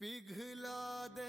पिघला दे।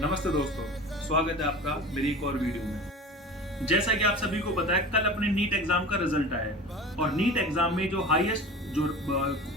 नमस्ते दोस्तों, स्वागत है आपका मेरी एक और वीडियो में। जैसा कि आप सभी को पता है, कल अपने नीट एग्जाम का रिजल्ट आया है और नीट एग्जाम में जो हाईएस्ट जो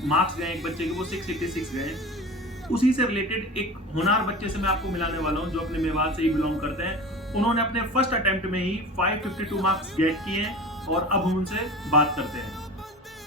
मार्क्स गए एक बच्चे के वो 686 गए। उसी से रिलेटेड एक होनहार बच्चे से मैं आपको मिलाने वाला हूं जो अपने मेवात से ही बिलोंग करते हैं। उन्होंने अपने फर्स्ट अटेम्प्ट में ही 552 मार्क्स गेट किए हैं और अब हम उनसे बात करते हैं।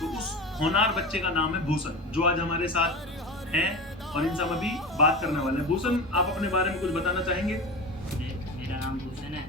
तो उस होनहार बच्चे का नाम है भूषण, जो आज हमारे साथ है और इनसे हम अभी बात करने वाले हैं। भूषण, आप अपने बारे में कुछ बताना चाहेंगे? मेरा नाम भूषण है।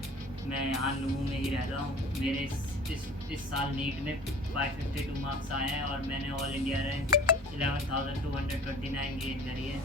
मैं यहाँ लुमू में ही रहता हूँ। मेरे इस साल नीट में 552 मार्क्स आए हैं और मैंने ऑल इंडिया रैंक 11,229 गेन करी है।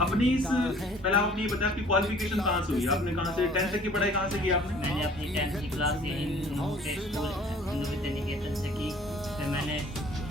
अपनी इस पहले आपने ये बताया आपकी क्वालिफिकेशन कहाँ से हुई? आपने कहाँ से 10th तक की पढ़ाई कहाँ से की आपने? मैंने अपनी 10th की क्लास हिंदू विद्या निकेतन से की। फिर मैंने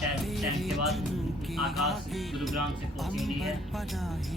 10th के बाद आकाश गुरुग्राम से कोचिंग ली है।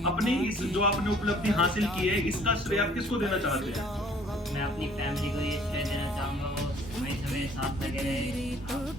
अपनी इस जो आपने उपलब्धि हासिल की है, इसका श्रेय आप किसको देना चाहते हैं? मैं अपनी फैमिली को ये श्रेय देना चाहूँगा। वो हमेशा मेरे साथ लगे रहे,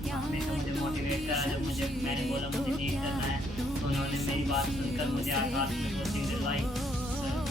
हमेशा मुझे मोटिवेट करा। जब मैंने बोला मुझे नीट करना है तो उन्होंने मेरी बात सुनकर मुझे आकाश में कोचिंग दिलवाई।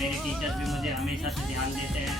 मेरे टीचर्स भी मुझे हमेशा से ध्यान देते हैं।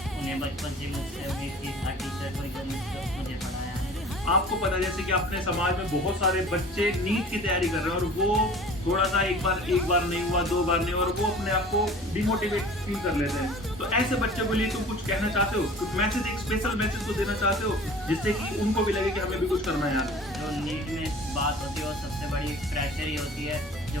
उन्हें बचपन से मुझसे उम्मीद थी हर टीचर को जो मुझे पढ़ाया है। आपको पता जैसे कि अपने समाज में बहुत सारे बच्चे नीट की तैयारी कर रहे हैं और वो थोड़ा सा एक बार नहीं हुआ, 2 बार नहीं हुआ और वो अपने आप को डिमोटिवेट फील कर लेते हैं। तो ऐसे बच्चों के लिए तुम कुछ कहना चाहते हो? कुछ मैसेज, एक स्पेशल मैसेज को देना चाहते हो जिससे कि उनको भी लगे कि हमें भी कुछ करना है यार? जो नीट में बात होती है वो सबसे बड़ी प्रेशर ही होती है। जो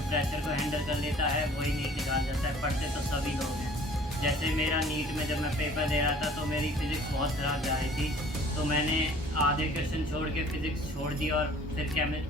प्रेशर को हैंडल कर लेता है वही नीट निकाल जाता है। पढ़ते तो सभी लोग हैं। जैसे मेरा नीट में जब मैं पेपर दे रहा था तो मेरी फिजिक्स बहुत खराब जा रही थी, तो मैंने आधे क्वेश्चन छोड़ के फिजिक्स छोड़ दी और फिर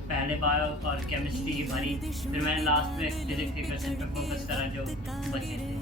पहले बायो और केमिस्ट्री ही भरी। फिर मैंने लास्ट में फिजिक्स के क्वेश्चन पर फोकस करा जो बचे थे।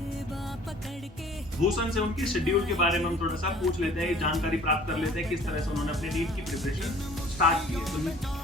भूषण से उनके शेड्यूल के बारे में हम थोड़ा सा पूछ लेते हैं, जानकारी प्राप्त कर लेते हैं किस तरह से उन्होंने अपने नीट की प्रिपरेशन स्टार्ट की है। तो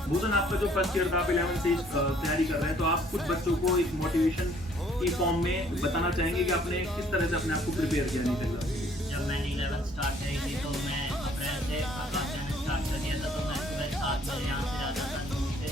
भूषण, आपका जो फर्स्ट ईयर था, आप 11th से तैयारी कर रहे हैं, तो आप कुछ बच्चों को एक मोटिवेशन की फॉर्म में बताना चाहेंगे कि आपने किस तरह से अपने आप को प्रिपेयर किया नीट एग्जाम? जब मैंने 11th स्टार्ट करी थी तो मैं अप्रैल से आकाश जाना स्टार्ट कर दिया था। तो मैं सुबह 7 बजे यहाँ से जाता था। लुमू से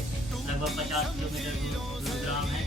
लगभग 50 किलोमीटर गुरुग्राम है।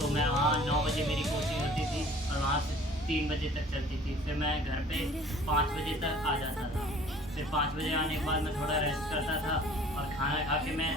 तो मैं वहाँ 9 बजे मेरी कोचिंग होती थी और वहाँ से 3 बजे तक चलती थी। फिर मैं घर पे 5 बजे तक आ जाता था। फिर 5 बजे आने के बाद मैं थोड़ा रेस्ट करता था और खाना खा के मैं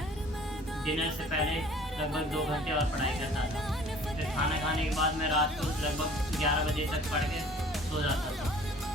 डिनर से पहले लगभग 2 घंटे और पढ़ाई करता था। फिर खाना खाने के बाद मैं रात को लगभग 11 बजे तक पढ़ के सो जाता था।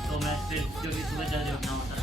तो मैं फिर क्योंकि सुबह जल्दी उठना होता था,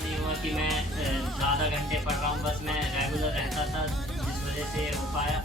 नहीं हुआ कि मैं ज़्यादा घंटे पढ़ रहा हूँ, बस मैं रेगुलर रहता था जिस वजह से हो पाया।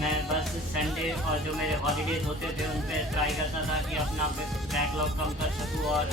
मैं बस संडे और जो मेरे हॉलीडेज होते थे उन पर ट्राई करता था कि अपना बैकलॉग कम कर सकूँ और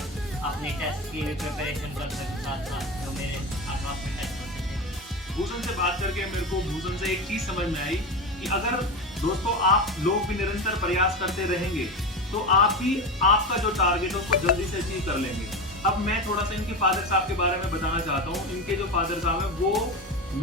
अपने टेस्ट की भी प्रिपरेशन कर सकूँ साथ साथ जो मेरे आसपास में टेस्ट होते थे। भूषण से बात करके मेरे को भूषण से एक चीज समझ में आई कि अगर दोस्तों आप लोग भी निरंतर प्रयास करते रहेंगे तो आप भी आपका जो टारगेट है उसको जल्दी से अचीव कर लेंगे। अब मैं थोड़ा सा इनके फादर साहब के बारे में बताना चाहता हूँ। इनके जो फादर साहब हैं वो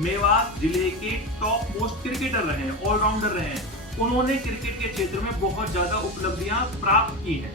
मेवात जिले के टॉप मोस्ट क्रिकेटर रहे हैं, ऑलराउंडर रहे हैं। उन्होंने क्रिकेट के क्षेत्र में बहुत ज्यादा उपलब्धियां प्राप्त की हैं।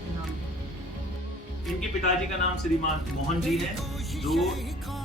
इनके पिताजी का नाम श्रीमान मोहन जी है, जो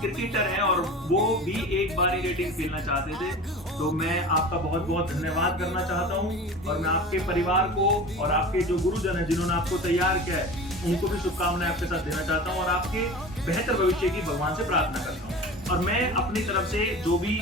क्रिकेटर हैं और वो भी एक बार ही रेटिंग खेलना चाहते थे। तो मैं आपका बहुत बहुत धन्यवाद करना चाहता हूं और मैं आपके परिवार को और आपके जो गुरुजन हैं जिन्होंने आपको तैयार किया है उनको भी शुभकामनाएं आपके साथ देना चाहता हूं और आपके बेहतर भविष्य की भगवान से प्रार्थना करता हूं। और मैं अपनी तरफ से जो भी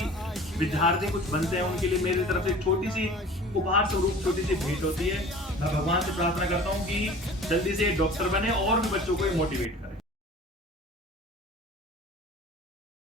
विद्यार्थी कुछ बनते हैं उनके लिए मेरी तरफ से एक छोटी सी उपहार स्वरूप छोटी सी भेंट होती है। मैं भगवान से प्रार्थना करता हूँ कि जल्दी से डॉक्टर बने और भी बच्चों को मोटिवेट करें।